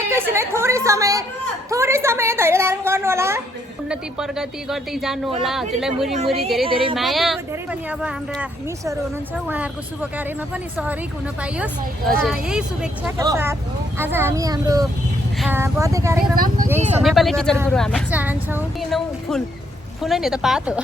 एकैछिनै थोरै समय धैर्य धारण गर्नु होला। उन्नति प्रगति गर्दै जानु होला। हजुरलाई मुरी मुरी धेरै धेरै माया। धेरै पनि अब हाम्रा मिसहरू हुनुहुन्छ, उहाँहरूको शुभ कार्यमा पनि सहभागी हुन पाइयोस्, यही शुभेच्छाका साथ आज हामी हाम्रो बर्थडे कार्यक्रम यही नेपाली टिचर गुरु आमा चाहन्छौँ। फुल नै त पात हो।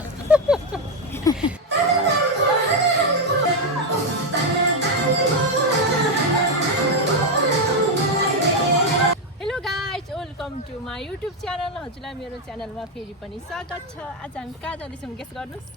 Hello guys, welcome to my YouTube channel. हजुरलाई मेरो च्यानलमा फेरि पनि स्वागत छ। आज हामी कहाँ जाँदैछौँ गेस गर्नुहोस्?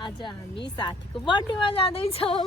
आज हामी साथीको बर्थडेमा जाँदैछौँ।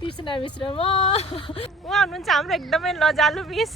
कृष्ण मिस र म। उहाँ हुनुहुन्छ हाम्रो एकदमै लजालु मिस।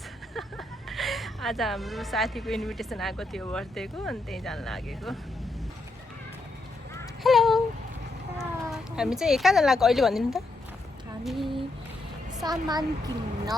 आज हाम्रो साथीको इन्भिटेसन आएको थियो बर्थडेको, अनि त्यहीँ जान लागेको। हेलो, हामी चाहिँ कहाँ जान लागेको अहिले भनिदिनु त? हामी सामान किन्न,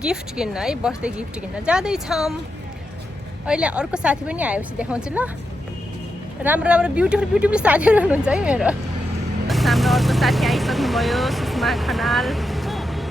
गिफ्ट किन्न है, बर्थडे गिफ्ट किन्न जाँदैछौँ। अहिले अर्को साथी पनि आएपछि देखाउँछु ल। राम्रो राम्रो ब्युटिफुल साथीहरू हुनुहुन्छ है मेरो। हाम्रो अर्को साथी आइसक्नुभयो, सुषमा खनाल।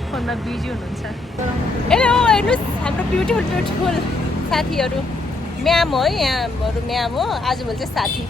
फोनमा बिजी हुनुहुन्छ। हेलो, हेर्नुहोस् हाम्रो ब्युटिफुल साथीहरू। म्याम हो है, यहाँहरू म्याम हो, आजभोलि चाहिँ साथी।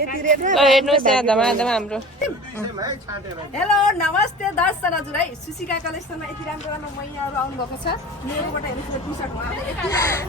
हेर्नुहोस् यहाँ धमाधमा हाम्रो। हेलो नमस्ते दर्शक हजुर है। सुशिका कलेक्सनमा यति राम्रो मैयाहरू आउनुभएको छ। मेरोबाट हेर्नुहोस् टी सर्ट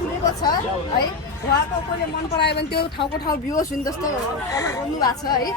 खुलेको छ है। उहाँको कोहीले मन परायो भने त्यो ठाउँको ठाउँ भ्युस हुने जस्तो कलर गर्नु भएको छ है।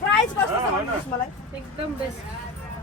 प्राइस कस्तो छ भन्नुहोस् मलाई? एकदम बेस्ट।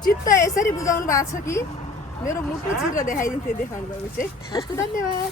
चित्त यसरी बुझाउनु भएको छ कि मेरो मुटु चिरेर देखाइदिन्थ्यो देखाउनु भएको चाहिँ। हस् धन्यवाद।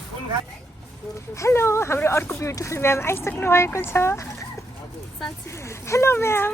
हेलो, हाम्रो अर्को ब्युटिफुल म्याम आइसक्नु भएको छ। हेलो म्याम,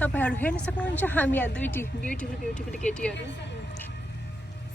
तपाईँहरू हेर्न सक्नुहुन्छ हामी यहाँ दुईटी ब्युटिफुल केटीहरू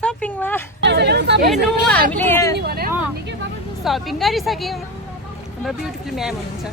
सपिङमा। हेर्नु, हामीले सपिङ गरिसक्यौँ। हाम्रो ब्युटिफुल म्याम हुनुहुन्छ।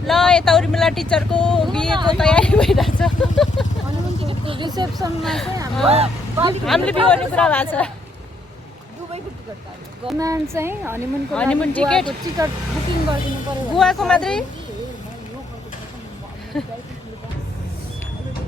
ल, यता उर्मिला टिचरको बिहेको तयारी भइरहेछ। रिसेप्सनमा चाहिँ हामीले बिहे गर्ने कुरा भएको छ। डिमान्ड चाहिँ हनिमुन टिकट बुकिङ गरिदिनु पर्यो। गोवाको मात्रै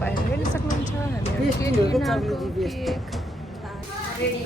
हेर्न सक्नुहुन्छ।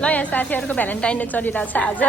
ल, यहाँ साथीहरूको भ्यालेन्टाइन डे चलिरहेछ आज।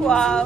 वाउ,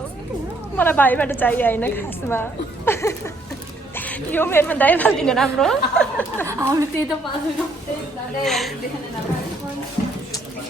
मलाई भाइबाट चाहियो होइन खासमा। यो मेरोमा दाइ फालिदिनु राम्रो। हामी त्यही त पाउँदैनौँ।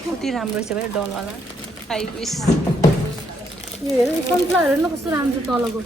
कति राम्रो रहेछ भाइ डलवाला। आई विस। यो हेर सनफ्लावर हेर्नु कस्तो राम्रो तलको।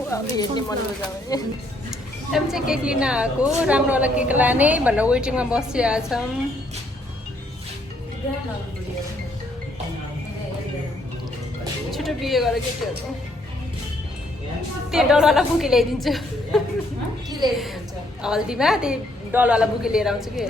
हेर्ने मन बुझाउने। हामी चाहिँ केक लिन आएको, राम्रोवाला केक लाने भनेर वेटिङमा बसिरहेको छौँ। छिटो बिहे गरेर केटीहरू त्यो डलवाला बुके ल्याइदिन्छु। हल्दीमा त्यही डलवाला बुके लिएर आउँछु कि।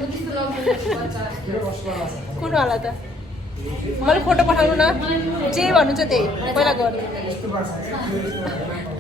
कुनवाला त? मलाई फोटो पठाउनु न, जे भन्नुहुन्छ त्यही पहिला गर्नु।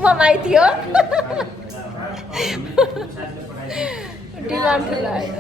म माइती हो। डिमान्ड ठुलो आयो।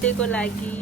त्यसको लागि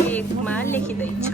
केकमा लेखिँदैछ।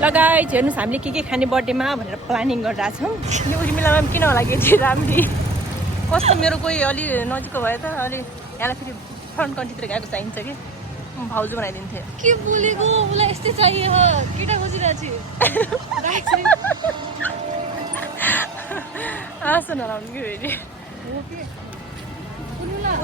लगाइ हेर्नुहोस्, हामीले के खाने बर्थडेमा भनेर प्लानिङ गरिरहेछौँ। अनि उर्मिलामा पनि किन होला केटी राम्री। कस्तो मेरो कोही अलि नजिकको भयो त अलि यहाँलाई फेरि फ्रन्ट कन्ट्रीतिर गएको चाहिन्छ कि भाउजू बनाइदिन्थ्यो। के बोलेको उसलाई यस्तै चाहियो। केटा खोजिरहेको छु। आँसु नलाउनु कि फेरि।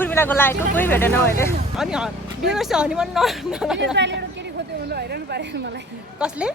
उर्मिलाको लागेको कोही भेटेन मैले। अनि बिहे गर्छ हनिमुन केटी खोज्यो भने हैरान पारेको मलाई। कसले?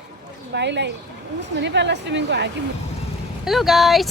भाइलाई उसमा नेपाल स्ट्रिमिङको हाकिम। हेलो गाइज,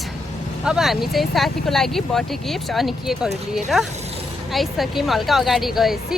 अब हामी चाहिँ साथीको लागि बर्थडे गिफ्ट अनि केकहरू लिएर आइसक्यौँ। हल्का अगाडि गएपछि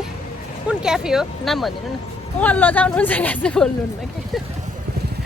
कुन क्याफे हो नाम भनिदिनु न। उहाँ लजाउनुहुन्छ क्या बोल्नुहुन्न कि।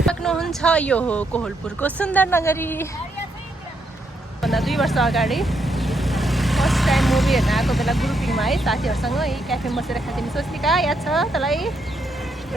सक्नुहुन्छ यो हो कोहलपुरको सुन्दर नगरी। भन्दा 2 वर्ष अगाडि फर्स्ट टाइम मुभी हेर्न आएको बेला ग्रुपिङमा है साथीहरूसँग यही क्याफे बसेर खान्थ्यो नि। स्वस्तिका याद छ तँलाई?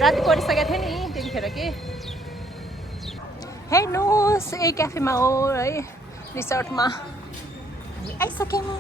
राति परिसकेको थियो नि त्यतिखेर के। हेर्नुहोस्, यही क्याफेमा हो है, रिसोर्टमा आइसक्यौँ।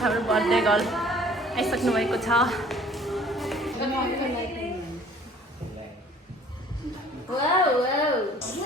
हाम्रो बर्थडे गर्ल आइसक्नु भएको छ।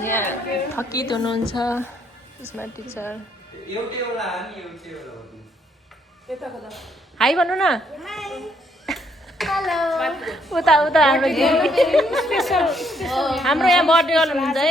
यहाँ थकित हुनुहुन्छ उसमा टिचर। हाई भन्नु न। उता उता हाम्रो हाम्रो यहाँ बर्थडे गर्ल हुनुहुन्छ है।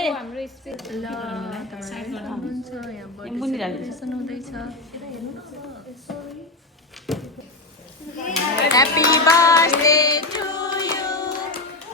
Happy birthday to you.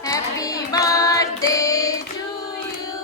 Happy birthday to you.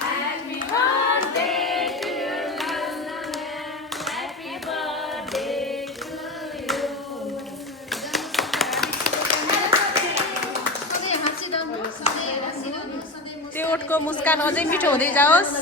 Happy birthday to you. Happy birthday to you. त्यो ओठको मुस्कान अझै मिठो हुँदै जाओस्।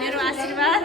मेरो आशीर्वाद।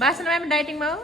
बासना म्याम डाइटिङमा हो?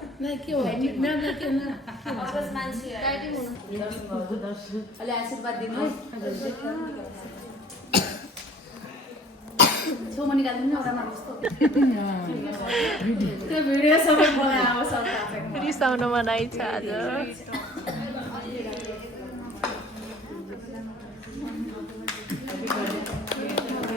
आशीर्वाद दिनुहोस्। छेउमा निकाल्नु एउटा त्यो भिडियो सबै बनाउँछ। रिसाउन मनाइ छ आज।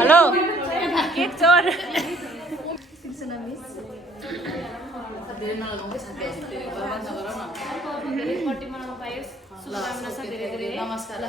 हेलो केक चोर। नमस्कार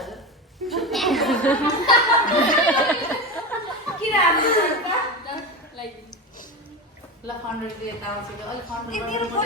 ल फन्ड दिएको आउँछ अलि फन्ड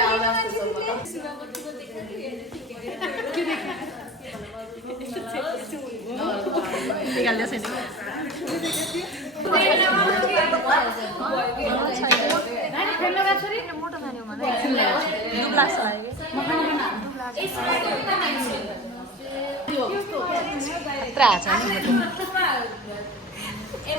आउला निकाल्दै छैन।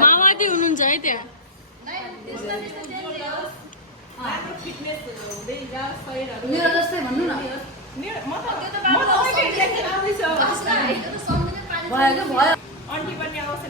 मामादी हुनुहुन्छ है त्यहाँ। मेरो जस्तै भन्नु न। भयो भयो अन्टी पनि आउँछ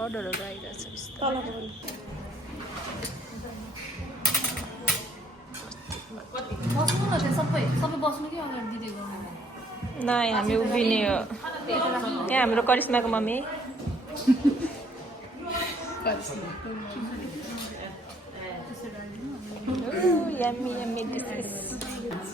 अर्डरहरू आइरहेछ नै हामी उभिने हो। यहाँ हाम्रो करिश्माको मम्मी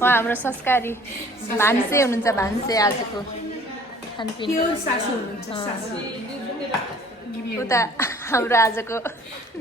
उहाँ हाम्रो संस्कारी भान्से हुनुहुन्छ। भान्से आजको खानपिन उता हाम्रो आजको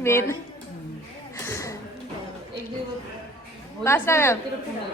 मेन बासा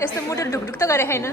यस्तो मुटु ढुकढुक त गरे छैन।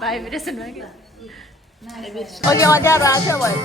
भाइब्रेसन भयो कि अघि अँध्यारो आएको थियो भयो।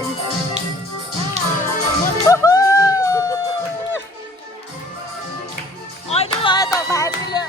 अहिले भयो त भाइले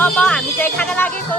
अब हामी चाहिँ खाना लागेको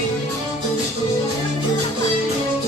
हेर्न सक्नुहुन्छ।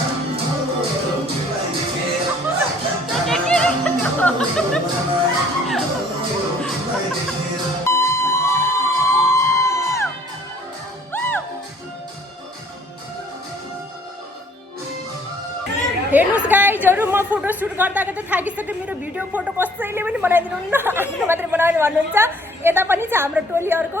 हेर्नुहोस् गाइजहरू म फोटो सुट गर्दा गर्दै थाकिसकेँ मेरो भिडियो फोटो कसैले पनि बनाइदिनुहुन्न आफ्नो मात्रै बनाउने भन्नुहुन्छ यता पनि छ हाम्रो टोली अर्को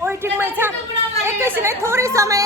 वेटिङमै छ एकैछिनै थोरै समय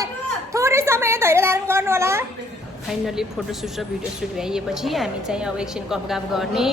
धैर्य धारण गर्नु होला फाइनली फोटो सुट र भिडियो सुट भ्याइएपछि हामी चाहिँ अब एकछिन गफगाफ गर्ने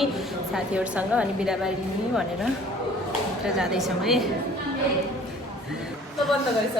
साथीहरूसँग अनि बिदाबारी लिने भनेर भित्र जाँदैछौँ है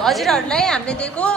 हजुरहरूलाई हामीले दिएको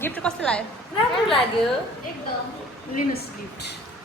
गिफ्ट कस्तो लाग्यो राम्रो लाग्यो एकदम लिनुस् गिफ्ट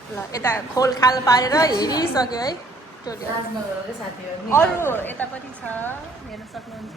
ल यता खोल खाल पारेर हेरिसक्यो है अरू यता पनि छ हेर्न सक्नुहुन्छ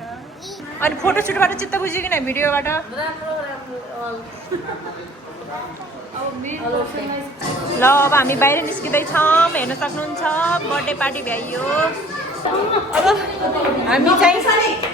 अनि फोटो सुटबाट चित्त बुझ्यो किन भिडियोबाट ल अब हामी बाहिर निस्किँदैछौँ हेर्न सक्नुहुन्छ बर्थडे पार्टी भ्याइयो अब हामी चाहिँ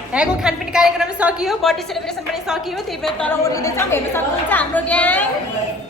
यहाँको खानपिन कार्यक्रम सकियो बर्थडे सेलिब्रेसन पनि सकियो त्यही भएर तल ओर्लिँदैछौँ हेर्न सक्नुहुन्छ हाम्रो ग्याङ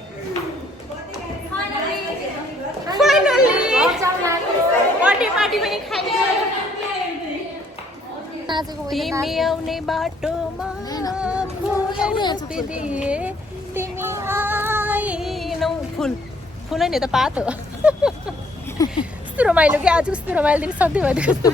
फाइनली बर्थडे पार्टी पनि खाइयो तिमी आउने बाटोमा दिए तिमी आएनौ फुल होइन त पात हो कस्तो रमाइलो क्या आज कस्तो रमाइलो दिन सक्दै भयो कस्तो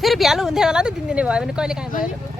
फेरि भ्यालो हुन्थ्यो होला त दिनदिनै भयो भने कहिले कहाँ भयो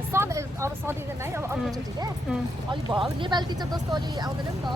अब सधैँ नै अब अर्कोचोटि क्या अलिक भयो नेपाली टिचर जस्तो अलि आउँदैन नि त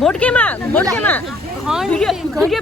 भोटकेमा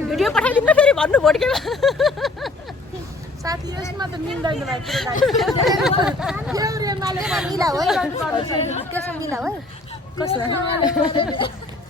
भिडियो पठाइदिनु न फेरि भन्नु भोटकेमा साथी यसमा त मिल्दैन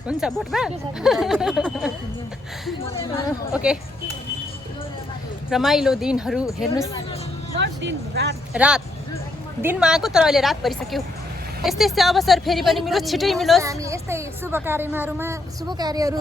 हुन्छ भोटमा ओके रमाइलो दिनहरू हेर्नुहोस् रात दिनमा आएको तर अहिले रात परिसक्यो यस्तै यस्तै अवसर फेरि पनि मिलोस् छिटै मिलोस् हामी यस्तै शुभ कार्यहरू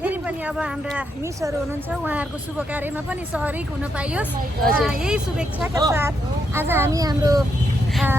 फेरि पनि अब हाम्रा मिसहरू हुनुहुन्छ उहाँहरूको शुभ कार्यमा पनि सहभागी हुन पाइयोस् यही शुभेच्छाका साथ आज हामी हाम्रो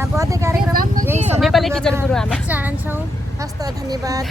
बर्थडे कार्यक्रम नेपाली टिचर गुरुआमा चाहन्छौँ हस्त धन्यवाद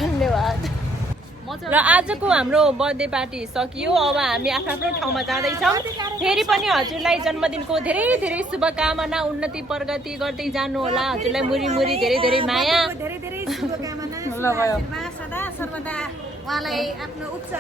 र आजको हाम्रो बर्थडे पार्टी सकियो अब हामी आफ्नो ठाउँमा जाँदैछौँ फेरि पनि हजुरलाई जन्मदिनको धेरै धेरै शुभकामना उन्नति प्रगति गर्दै जानु होला हजुरलाई मुरी मुरी धेरै धेरै माया धेरै धेरै शुभकामना सदा सर्वदा उहाँलाई आफ्नो उच्च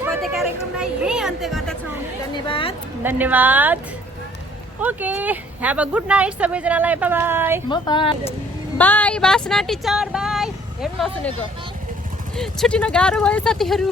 बर्थडे कार्यक्रमलाई यही अन्त्य गर्दछौँ धन्यवाद okay have a good night सबैजनालाई बाई बाई बासना टिचर बाई हेर्नु नसुनेको छुट्टिन गाह्रो भयो साथीहरू